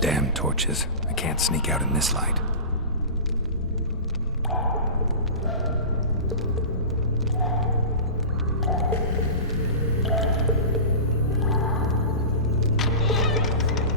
Damn torches. I can't sneak out in this light.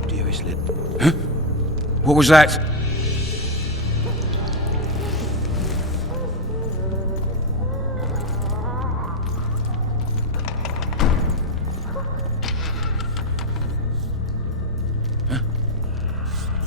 Dearest Lip. Huh? What was that?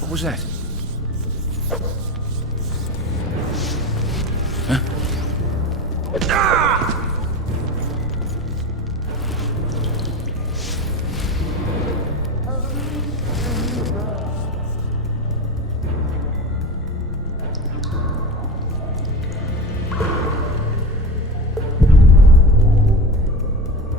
What was that? Huh? Ah!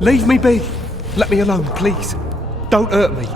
Leave me be. Let me alone, please. Don't hurt me.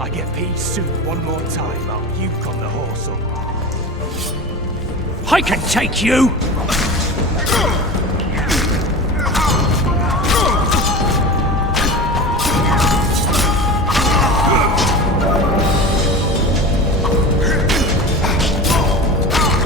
I get peas soup one more time, I'll puke on the horse up. I can take you!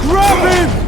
Grab him!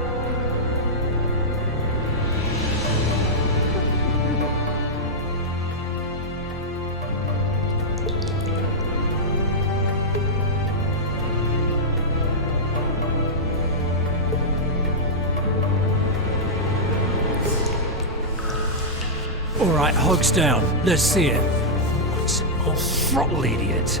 All right, hogs down. Let's see it. What? I'll throttle idiot.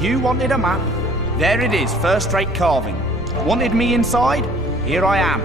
You wanted a map? There it is, first-rate carving. Wanted me inside? Here I am.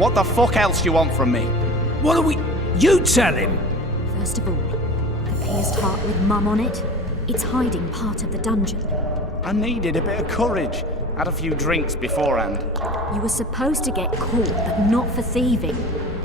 What the fuck else do you want from me? What are we... You tell him! First of all, the pierced heart with Mum on it. It's hiding part of the dungeon. I needed a bit of courage. Had a few drinks beforehand. You were supposed to get caught, but not for thieving.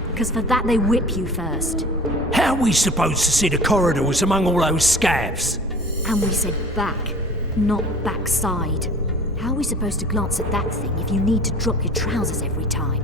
Because for that they whip you first. How are we supposed to see the corridors among all those scabs? And we said back, not backside. How are we supposed to glance at that thing if you need to drop your trousers every time?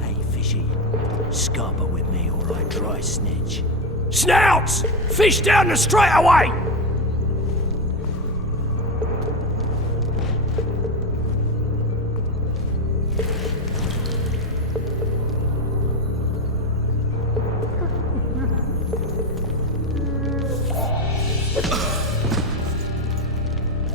Hey, Fishy. Scupper with me or I dry snitch. Snouts! Fish down the straightaway!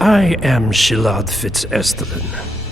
I am Shilad Fitz-Estelin,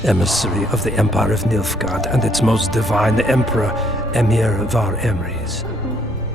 emissary of the Empire of Nilfgaard and its most divine Emperor, Emir Var Emrys.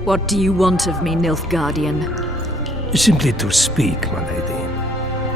What do you want of me, Nilfgaardian? Simply to speak, my lady.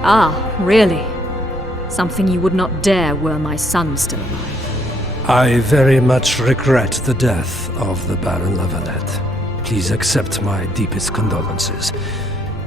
Ah, really? Something you would not dare were my son still alive. I very much regret the death of the Baron Lavalette. Please accept my deepest condolences.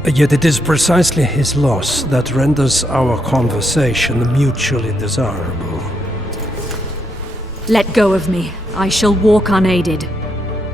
Yet it is precisely his loss that renders our conversation mutually desirable. Let go of me. I shall walk unaided.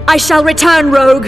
I shall return, rogue!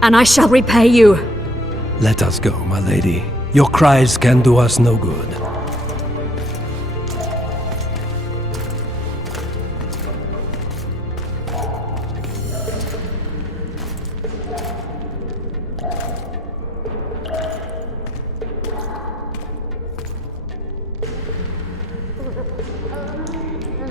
And I shall repay you. Let us go, my lady. Your cries can do us no good.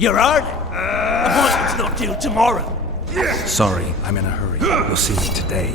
You're early. Appointment's not till tomorrow. Sorry, I'm in a hurry. You'll see me today.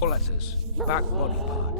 All letters. Back body part.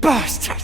Bastard!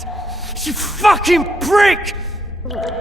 You fucking prick!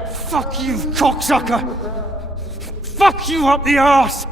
Fuck you, cocksucker! Fuck you up the arse!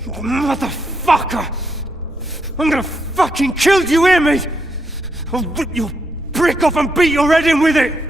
Motherfucker! I'm gonna fucking kill you, hear me? I'll rip your brick off and beat your head in with it!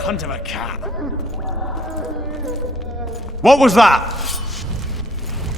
Cunt of a cat. What was that?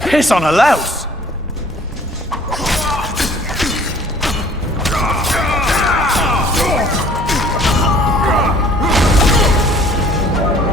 Piss on a louse!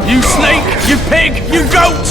You snake! You pig! You goat!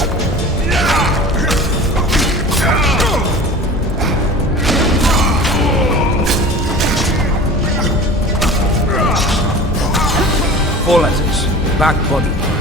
Four letters. Back body part.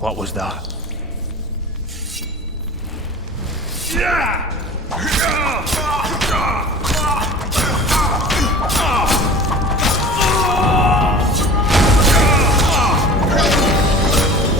What was that?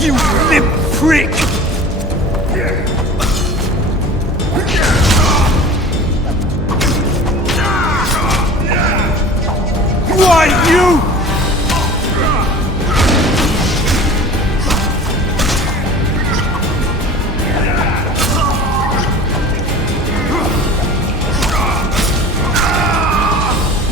You limp prick! Why you?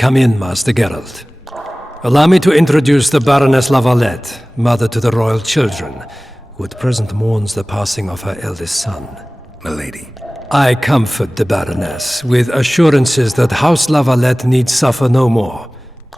Come in, Master Geralt. Allow me to introduce the Baroness Lavalette, mother to the royal children, who at present mourns the passing of her eldest son. Milady. I comfort the Baroness with assurances that House Lavalette need suffer no more,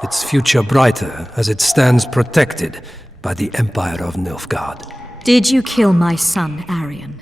its future brighter as it stands protected by the Empire of Nilfgaard. Did you kill my son, Arion?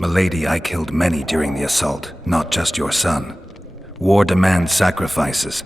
Milady, I killed many during the assault, not just your son. War demands sacrifices.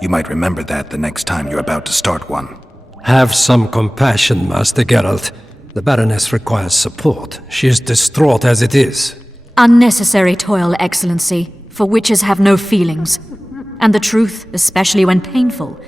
You might remember that the next time you're about to start one. Have some compassion, Master Geralt. The Baroness requires support. She is distraught as it is. Unnecessary toil, Excellency, for witches have no feelings. And the truth, especially when painful,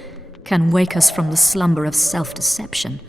can wake us from the slumber of self-deception.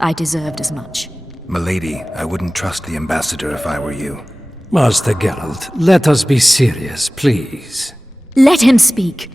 I deserved as much. Milady, I wouldn't trust the ambassador if I were you. Master Geralt, let us be serious, please. Let him speak.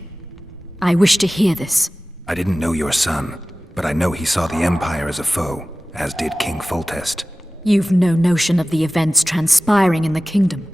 I wish to hear this. I didn't know your son, but I know he saw the Empire as a foe, as did King Foltest. You've no notion of the events transpiring in the kingdom,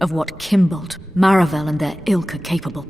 of what Kimbold, Maravel, and their ilk are capable.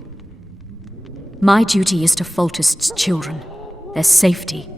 My duty is to Foltest's children, their safety.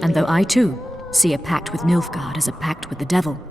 And though I too see a pact with Nilfgaard as a pact with the devil,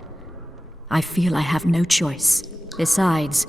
I feel I have no choice. Besides,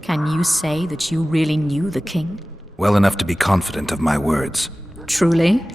can you say that you really knew the king? Well enough to be confident of my words. Truly?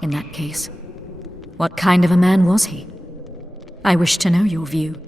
In that case, what kind of a man was he? I wish to know your view.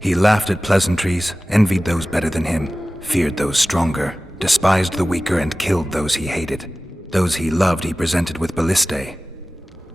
He laughed at pleasantries, envied those better than him, feared those stronger, despised the weaker, and killed those he hated. Those he loved he presented with ballistae.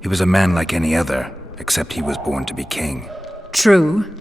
He was a man like any other, except he was born to be king. True.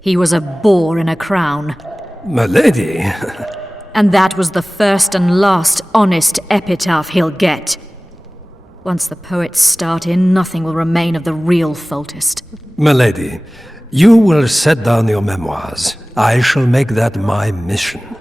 He was a boar in a crown. Milady! And that was the first and last honest epitaph he'll get. Once the poets start in, nothing will remain of the real Foltest. Milady, you will set down your memoirs. I shall make that my mission.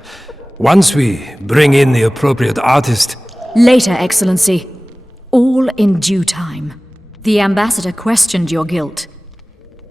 Once we bring in the appropriate artist... Later, Excellency. All in due time. The ambassador questioned your guilt.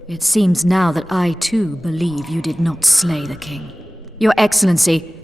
It seems now that I too believe you did not slay the king. Your Excellency,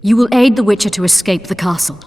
you will aid the Witcher to escape the castle.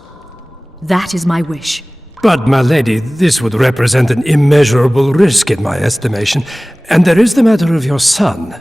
That is my wish. But, my lady, this would represent an immeasurable risk in my estimation. And there is the matter of your son.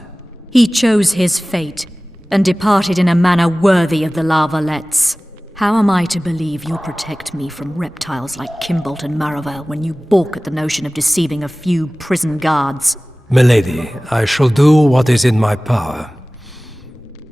He chose his fate, and departed in a manner worthy of the La Valettes. How am I to believe you'll protect me from reptiles like Kimbold and Maravel when you balk at the notion of deceiving a few prison guards? Milady, I shall do what is in my power.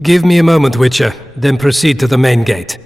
Give me a moment, Witcher, then proceed to the main gate.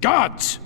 Guards!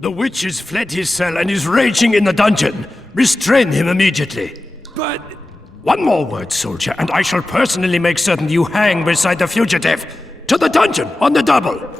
The witch has fled his cell and is raging in the dungeon. Restrain him immediately. But... One more word, soldier, and I shall personally make certain you hang beside the fugitive. To the dungeon, on the double!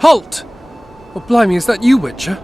Halt! Oh, blimey, is that you, Witcher?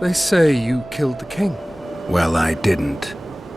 They say you killed the king. Well, I didn't.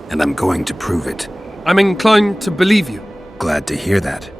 And I'm going to prove it. I'm inclined to believe you. Glad to hear that.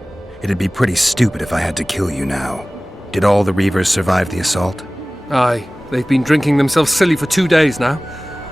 It'd be pretty stupid if I had to kill you now. Did all the Reavers survive the assault? Aye, they've been drinking themselves silly for 2 days now.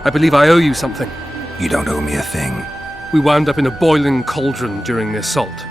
I believe I owe you something. You don't owe me a thing. We wound up in a boiling cauldron during the assault.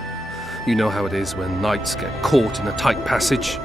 You know how it is when knights get caught in a tight passage.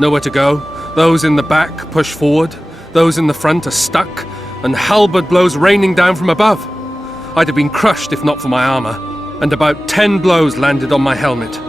Nowhere to go. Those in the back push forward. Those in the front are stuck, and halberd blows raining down from above. I'd have been crushed if not for my armor, and about 10 blows landed on my helmet.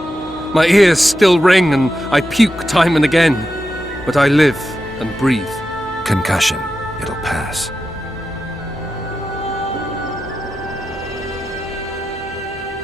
My ears still ring, and I puke time and again. But I live and breathe. Concussion. It'll pass.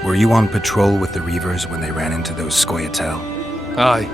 Were you on patrol with the Reavers when they ran into those Scoia'tael? Aye.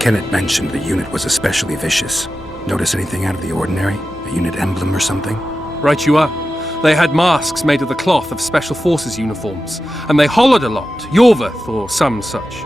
Kenneth mentioned the unit was especially vicious. Notice anything out of the ordinary? A unit emblem or something? Right you are. They had masks made of the cloth of Special Forces uniforms, and they hollered a lot, Yorveth or some such.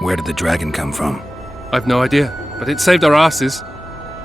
Where did the dragon come from? I've no idea, but it saved our asses.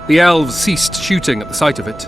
The elves ceased shooting at the sight of it.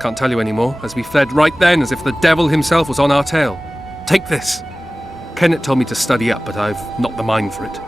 Can't tell you anymore, as we fled right then as if the devil himself was on our tail. Take this. Kenneth told me to study up, but I've not the mind for it.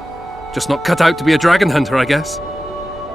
Just not cut out to be a dragon hunter, I guess.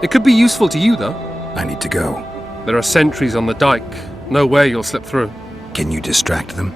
It could be useful to you, though. I need to go. There are sentries on the dike. No way you'll slip through. Can you distract them?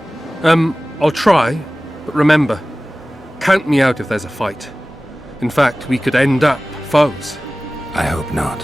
I'll try, but remember, count me out if there's a fight. In fact, we could end up foes. I hope not.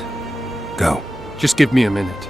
Go. Just give me a minute.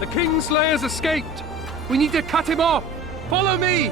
The Kingslayer's escaped! We need to cut him off! Follow me!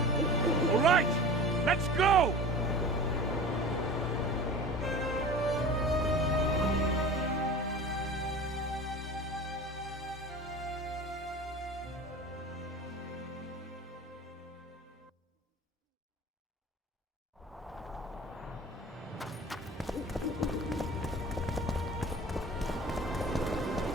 All right, let's go!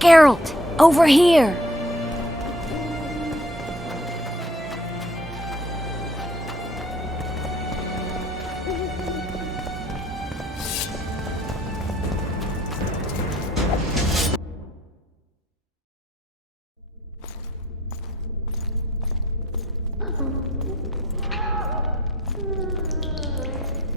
Geralt, over here!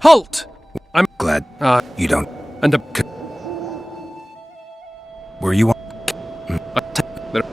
Halt! I'm Glad you don't. and Were you on?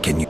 Can you?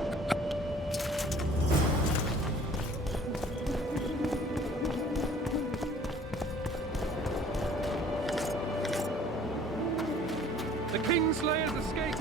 the Kingslayer's escaped.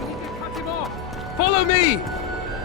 We need to cut him off. Follow me.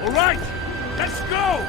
All right, let's go!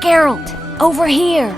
Geralt, over here!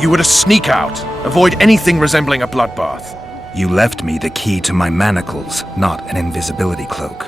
You were to sneak out. Avoid anything resembling a bloodbath. You left me the key to my manacles, not an invisibility cloak.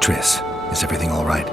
Triss, is everything all right?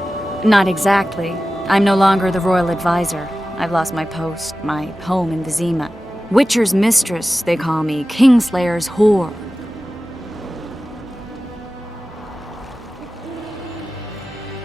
Not exactly. I'm no longer the royal advisor. I've lost my post, my home in Vizima. Witcher's mistress, they call me. Kingslayer's whore.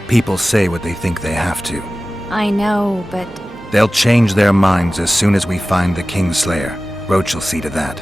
People say what they think they have to. I know, but They'll change their minds as soon as we find the Kingslayer. Roach will see to that.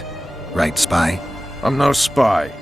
Right, Spy? I'm no spy,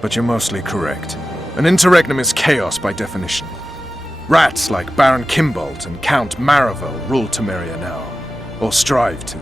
but you're mostly correct. An interregnum is chaos by definition. Rats like Baron Kimbolt and Count Maravel rule Temeria now, or strive to.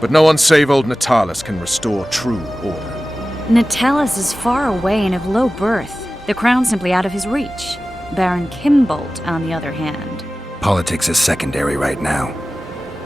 But no one save old Natalis can restore true order. Natalis is far away and of low birth. The crown's simply out of his reach. Baron Kimbolt, on the other hand. Politics is secondary right now.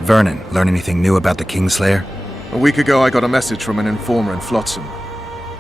Vernon, learn anything new about the Kingslayer? A week ago I got a message from an informer in Flotsam.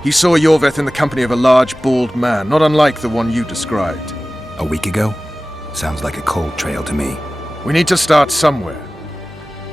He saw Yorveth in the company of a large, bald man, not unlike the one you described. A week ago? Sounds like a cold trail to me. We need to start somewhere.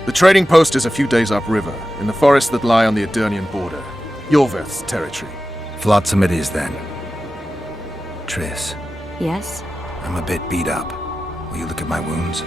The trading post is a few days upriver, in the forests that lie on the Edirnian border. Yorveth's territory. Flotsam it is then. Triss, Yes? I'm a bit beat up. Will you look at my wounds?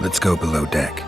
Let's go below deck.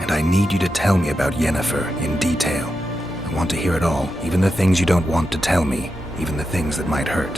And I need you to tell me about Yennefer in detail. I want to hear it all, even the things you don't want to tell me, even the things that might hurt.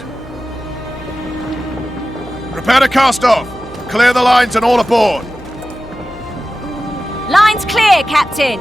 Prepare to cast off! Clear the lines and all aboard! Line's clear, Captain!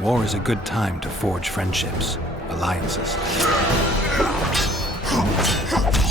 War is a good time to forge friendships, alliances.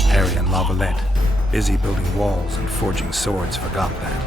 Harry and Lavalette, busy building walls and forging swords, forgot that.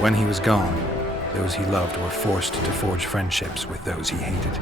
When he was gone, those he loved were forced to forge friendships with those he hated.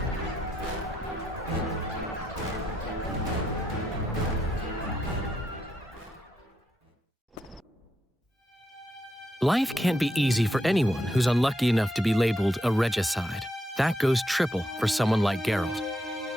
Life can't be easy for anyone who's unlucky enough to be labeled a regicide. That goes triple for someone like Geralt.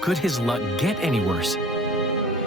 Could his luck get any worse?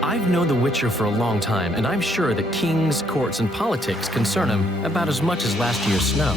I've known the Witcher for a long time, and I'm sure that kings, courts, and politics concern him about as much as last year's snow.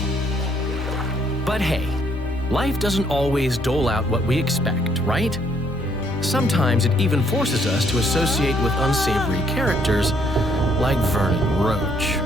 But hey, life doesn't always dole out what we expect, right? Sometimes it even forces us to associate with unsavory characters like Vernon Roach.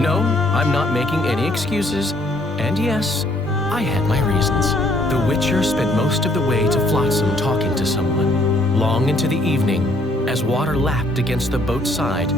No, I'm not making any excuses, and yes, I had my reasons. The Witcher spent most of the way to Flotsam talking to someone, long into the evening, as water lapped against the boat's side,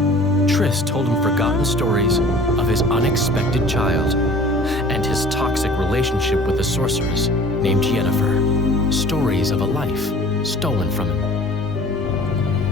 Triss told him forgotten stories of his unexpected child and his toxic relationship with a sorceress named Yennefer. Stories of a life stolen from him.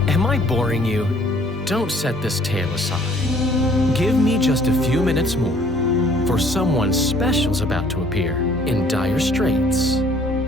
Am I boring you? Don't set this tale aside. Give me just a few minutes more, for someone special's about to appear in dire straits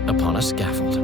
upon a scaffold.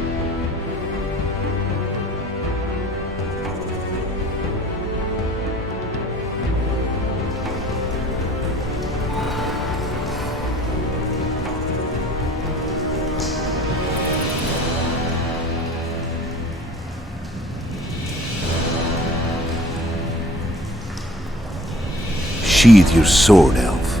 Sheathe your sword, Elf.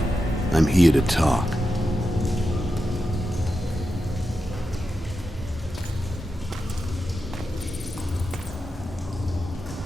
I'm here to talk.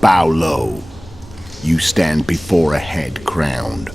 Bow low. You stand before a head crowned.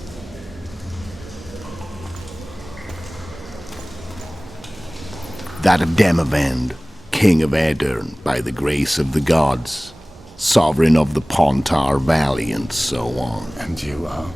That of Demavend, King of Aedirn, by the grace of the gods, sovereign of the Pontar Valley, and so on. And you are?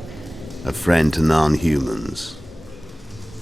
A friend to non-humans.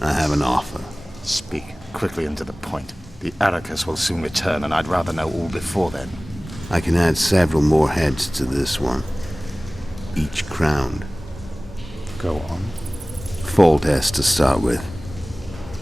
I have an offer. Speak quickly and to the point. The Arrakis will soon return, and I'd rather know all before then. I can add several more heads to this one. Each crowned. Go on. Full test to start with.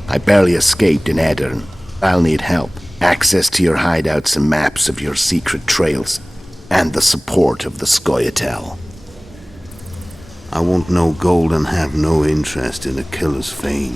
I barely escaped in Aedirn. I'll need help. Access to your hideouts and maps of your secret trails. And the support of the Scoia'tael. I want no gold and have no interest in a killer's fame.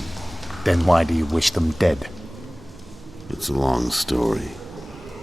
Then why do you wish them dead? It's a long story.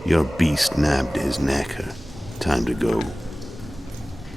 Your beast nabbed his necker. Time to go.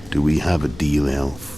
Do we have a deal, Elf?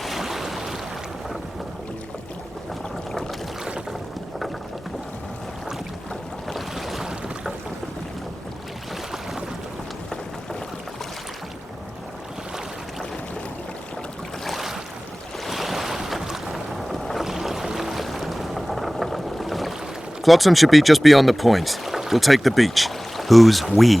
Flotsam should be just beyond the point. We'll take the beach. Who's we?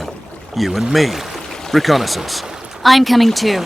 You and me. Reconnaissance. I'm coming too.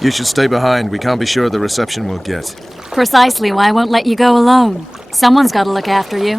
You should stay behind. We can't be sure of the reception we'll get. Precisely why I won't let you go alone. Someone's got to look after you.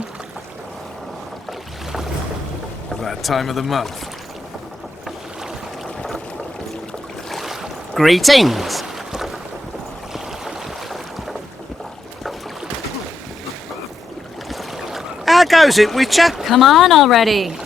That time of the month. Greetings. How goes it, Witcher? Come on already.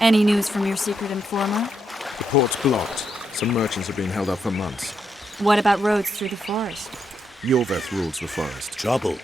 Any news from your secret informer? The port's blocked. Some merchants have been held up for months. What about roads through the forest? Yorveth rules the forest. Trouble.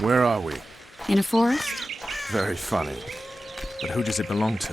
Where are we? In a forest? Very funny. But who does it belong to?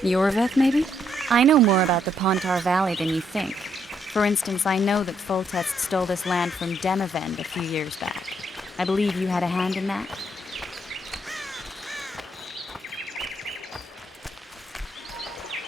Yorveth, maybe? I know more about the Pontar Valley than you think. For instance, I know that Foltest stole this land from Demavend a few years back. I believe you had a hand in that.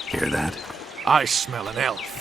Hear that? I smell an elf.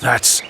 That's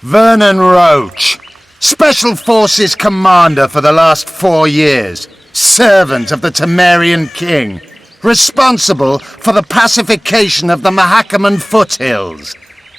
Vernon Roach, Special Forces Commander for the last 4 years, servant of the Temerian King, responsible for the pacification of the Mahakaman foothills,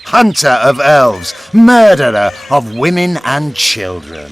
hunter of elves, murderer of women and children,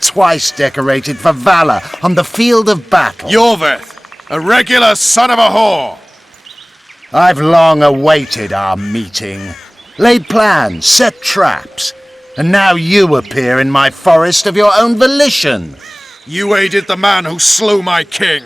twice decorated for valor on the field of battle. Yorveth, a regular son of a whore! I've long awaited our meeting. Laid plans, set traps, and now you appear in my forest of your own volition. You aided the man who slew my king.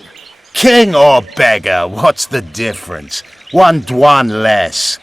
King or beggar, what's the difference? One Dwan less.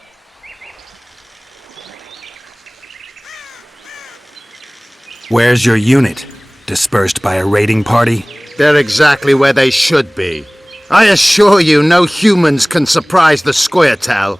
Where's your unit? Dispersed by a raiding party? They're exactly where they should be. I assure you, no humans can surprise the Scoia'tael.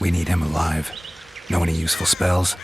We need him alive. Know any useful spells?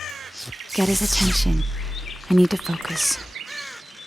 Get his attention. I need to focus.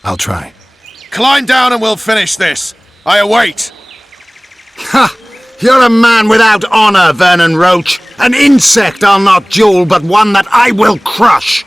I'll try. Climb down and we'll finish this. I await. Ha! You're a man without honor, Vernon Roach. An insect I'll not duel, but one that I will crush.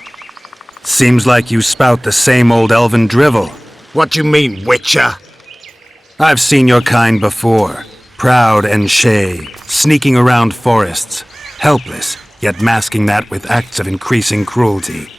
Seems like you spout the same old elven drivel. What do you mean, Witcher? I've seen your kind before. Proud and Shai, sneaking around forests. Helpless, yet masking that with acts of increasing cruelty.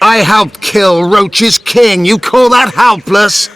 I helped kill Roach's king. You call that helpless?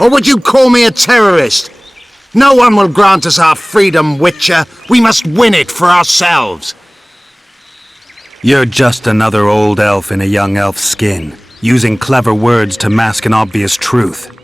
Or would you call me a terrorist? No one will grant us our freedom, Witcher. We must win it for ourselves. You're just another old elf in a young elf's skin, using clever words to mask an obvious truth.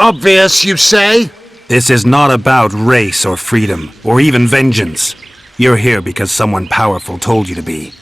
Obvious, you say? This is not about race or freedom, or even vengeance. You're here because someone powerful told you to be.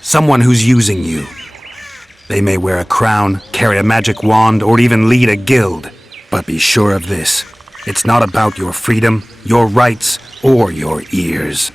Someone who's using you. They may wear a crown, carry a magic wand, or even lead a guild. But be sure of this. It's not about your freedom, your rights, or your ears.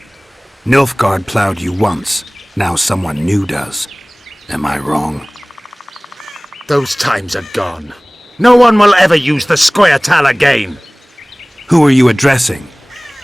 Nilfgaard plowed you once. Now someone new does. Am I wrong? Those times are gone. No one will ever use the Scoia'tael again. Who are you addressing?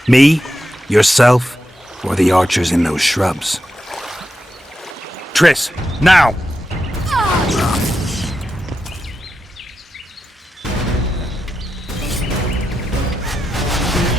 Me? Yourself? Or the archers in those shrubs? Triss, now!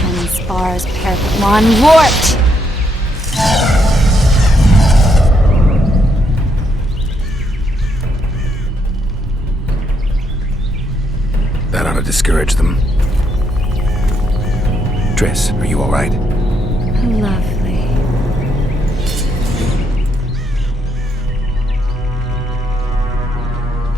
Ken's bars perfect one warped! That ought to discourage them. Triss, are you alright? Lovely.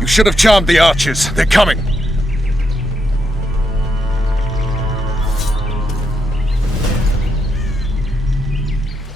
You should have charmed the archers. They're coming.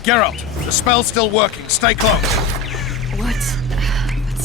Geralt, the spell's still working. Stay close. What's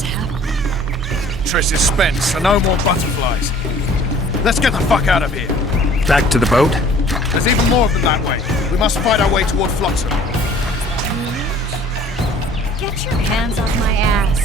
happening? Triss is spent, so no more butterflies. Let's get the fuck out of here. Back to the boat? There's even more of them that way. We must fight our way toward Flotsam. Get your hands off my ass.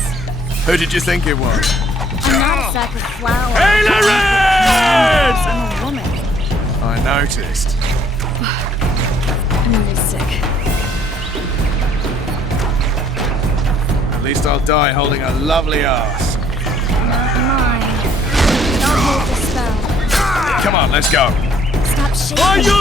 Who did you think it was? I'm not a sack of flour. Hey, Larry! I'm a woman. I noticed. I'm really sick. At least I'll die holding a lovely ass. Not mine. Don't hold the spell. Come on, let's go. Stop shaking. Are you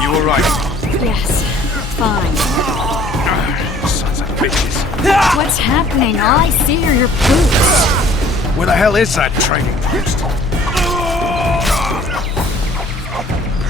You alright? Yes. Fine. Sons of bitches. What's happening? All I see are your boots. Where the hell is that trading post?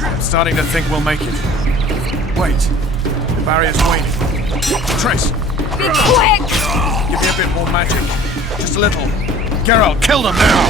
I'm starting to think we'll make it. Wait. The barrier's waning. Triss! Be quick! Give me a bit more magic. Just a little. Geralt, kill them now!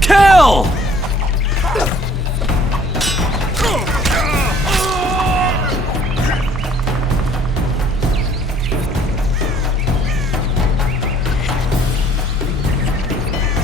Kill!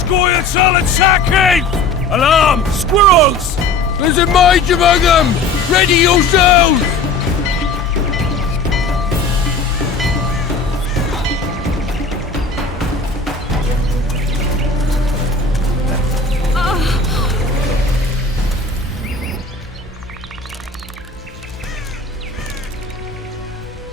Scoia'tael attacking! Alarm! Squirrels! There's a mage among them! Ready yourselves!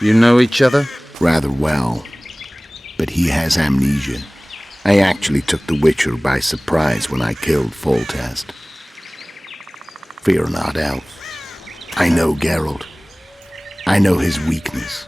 You know each other? Rather well. But he has amnesia. I actually took the Witcher by surprise when I killed Foltest. Fear not, Elf. I know Geralt. I know his weakness.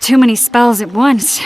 Too many spells at once.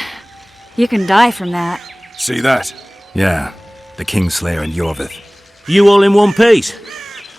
You can die from that. See that? Yeah, the Kingslayer and Yorvith. You all in one piece?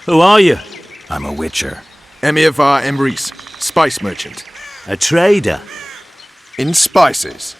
Who are you? I'm a Witcher. Emiavar Emrys, spice merchant. A trader? In spices.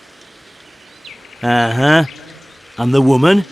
Uh-huh. And the woman?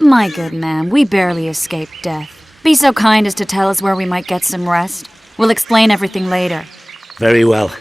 My good man, we barely escaped death. Be so kind as to tell us where we might get some rest. We'll explain everything later. Very well.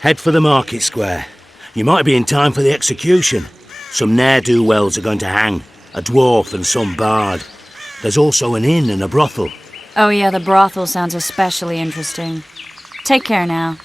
Head for the market square. You might be in time for the execution. Some ne'er-do-wells are going to hang. A dwarf and some bard. There's also an inn and a brothel. Oh yeah, the brothel sounds especially interesting. Take care now.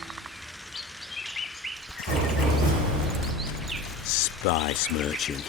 Spice merchant.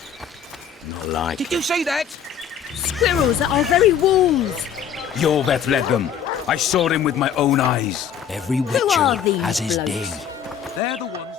Not like... Did you see that? Squirrels at our very walls. Yorveth led them. I saw him with my own eyes. Every are witcher these has his blokes? day. They're the ones...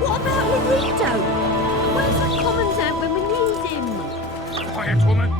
What about Rito? Where's that commandant when we need him? Quiet, woman.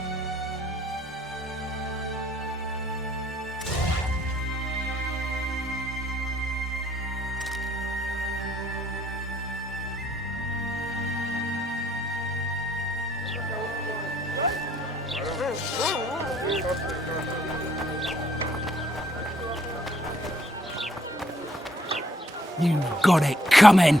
You've got it coming.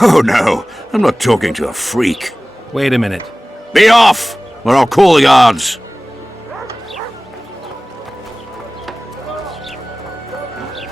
Oh no, I'm not talking to a freak. Wait a minute. Be off, or I'll call the guards.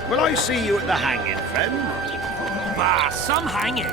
Will I see you at the hanging, friend? Bah, some hanging.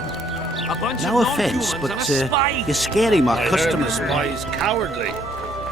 A bunch No of offence, non-humans but and a spy. you're scaring my I heard customers. the spy's cowardly.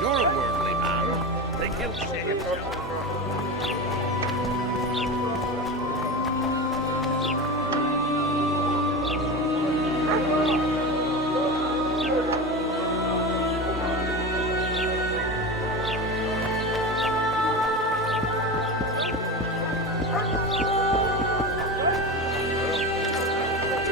You're a worldly man. Think he'll shit himself.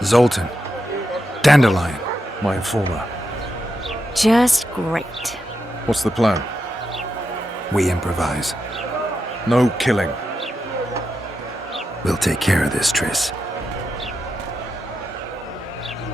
Zoltan. Dandelion. My informer. Just great. What's the plan? We improvise. No killing. We'll take care of this, Triss.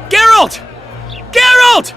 Geralt! Geralt!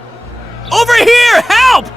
Over here! Help!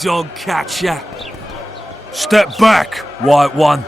Dog catcher. Step back, White One.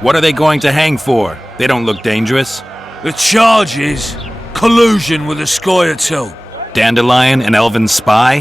What are they going to hang for? They don't look dangerous. The charge is collusion with a Scoia'tael. Dandelion, an elven spy?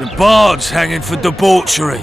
The bard's hanging for debauchery.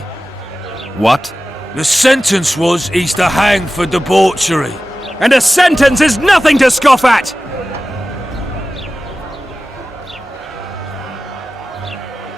What? The sentence was he's to hang for debauchery. And a sentence is nothing to scoff at!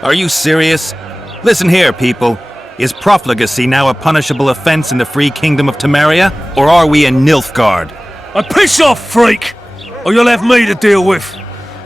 Are you serious? Listen here, people. Is profligacy now a punishable offense in the free kingdom of Temeria? Or are we in Nilfgaard? Piss off, freak! Or you'll have me to deal with.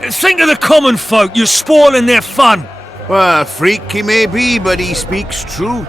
Think of the common folk, you're spoiling their fun. Well, a freak he may be, but he speaks true.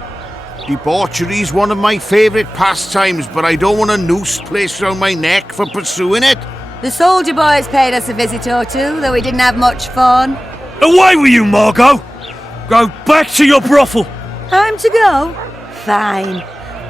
Debauchery's one of my favourite pastimes, but I don't want a noose placed around my neck for pursuing it. The soldier boys paid us a visit or two, though we didn't have much fun. Away with you, Margot! Go back to your brothel! Time to go? Fine.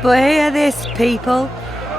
But hear this, people.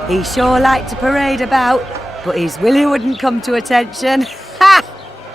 He sure liked to parade about, but his willy wouldn't come to attention. Ha!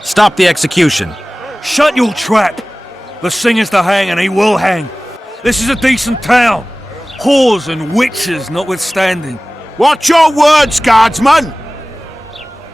Stop the execution. Shut your trap! The singer's to hang and he will hang. This is a decent town. Whores and witches notwithstanding. Watch your words, guardsman!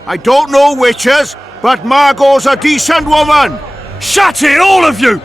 I don't know witches, but Margot's a decent woman! Shut it, all of you!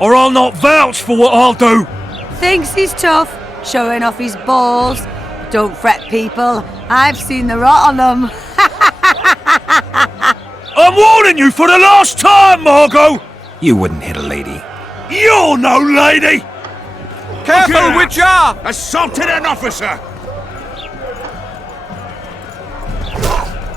Or I'll not vouch for what I'll do! Thinks he's tough, showing off his balls. Don't fret, people. I've seen the rot on them. I'm warning you for the last time, Margot! You wouldn't hit a lady. You're no lady! Careful, Witcher! Assaulted an officer!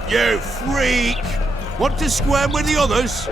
You freak! Want to squirm with the others?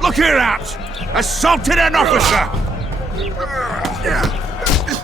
Look here out! Assaulted an officer!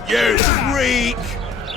You freak!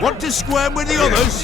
Want to squirm with the others?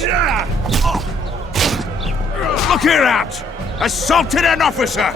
Look here out! Assaulted an officer!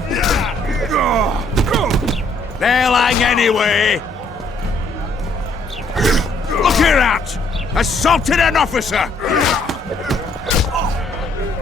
They'll hang anyway! Look here out! Assaulted an officer!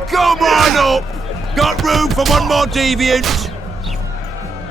Come on up! Got room for one more deviant!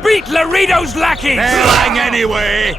Beat Laredo's lackeys! They'll hang anyway!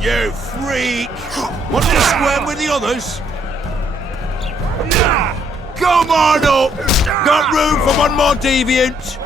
You freak! Want to squirm with the others? Come on up! Got room for one more deviant!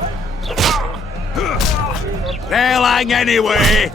They'll hang anyway!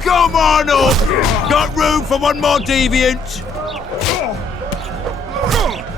Come on up! Got room for one more deviant!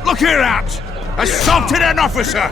Look here out! Assaulted an officer!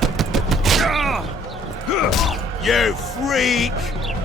You freak!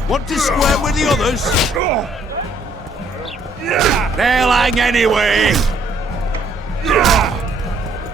Want to square with the others? They'll hang anyway.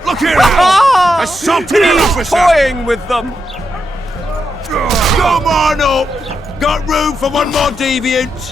Look here, assaulting an officer! Toying with them! Come on up! Got room for one more deviant?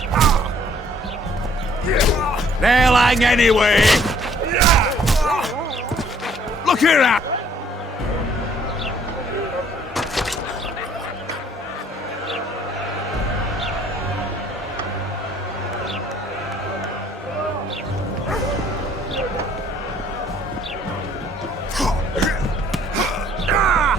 They'll hang anyway. Look here,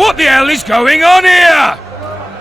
What the hell is going on here?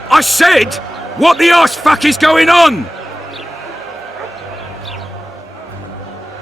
I said, what the arse fuck is going on?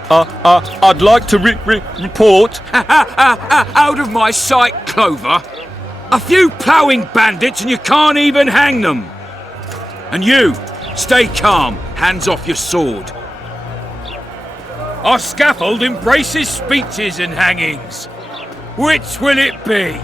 I'd like to report. Out of my sight, Clover. A few ploughing bandits and you can't even hang them. And you, stay calm, hands off your sword. Our scaffold embraces speeches and hangings. Which will it be?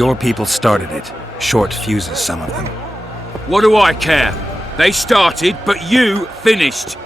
Your people started it. Short fuses, some of them. What do I care? They started, but you finished.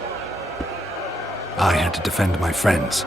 I had to defend my friends.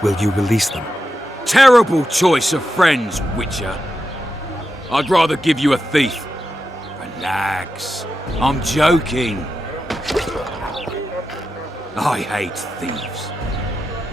Will you release them? Terrible choice of friends, Witcher. I'd rather give you a thief. Relax. I'm joking. I hate thieves.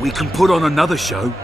We can put on another show.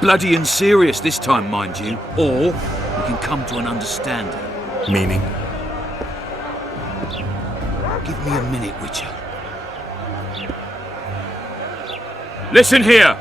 Bloody and serious this time, mind you. Or we can come to an understanding. Meaning? Give me a minute, Witcher. Listen here.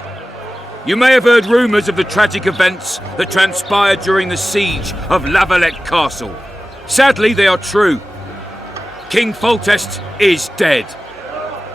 You may have heard rumours of the tragic events that transpired during the siege of Lavalette Castle. Sadly, they are true. King Foltest is dead.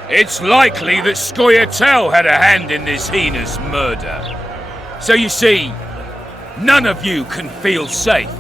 It's likely that Scoia'tael had a hand in this heinous murder. So you see, none of you can feel safe.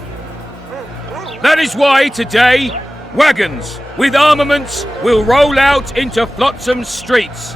That is why today, wagons with armaments will roll out into Flotsam's streets.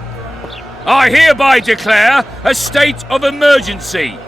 I hereby declare a state of emergency.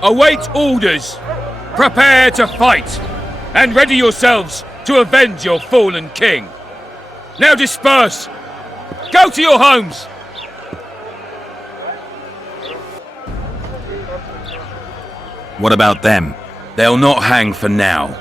Await orders. Prepare to fight. And ready yourselves to avenge your fallen king. Now disperse. Go to your homes. What about them? They'll not hang for now.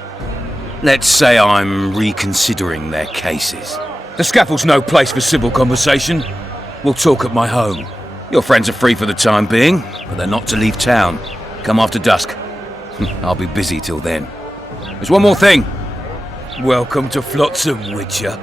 Let's say I'm reconsidering their cases. The scaffold's no place for civil conversation. We'll talk at my home. Your friends are free for the time being, but they're not to leave town. Come after dusk. I'll be busy till then. There's one more thing. Welcome to Flotsam, Witcher.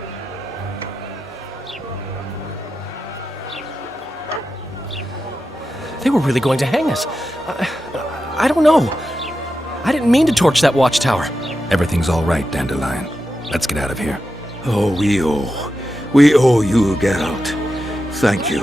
They were really going to hang us. I don't know. I didn't mean to torch that watchtower. Everything's all right, Dandelion. Let's get out of here. Oh, we owe you, Geralt. Thank you.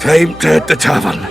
Time to hit the tavern.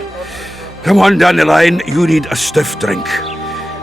Come on, Dandelion, you need a stiff drink.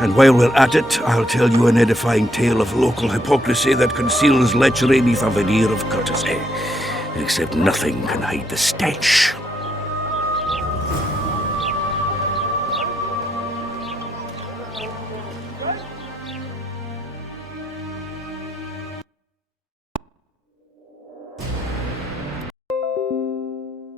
And while we're at it, I'll tell you an edifying tale of local hypocrisy that conceals lechery neath a veneer of courtesy. Except nothing can hide the stench.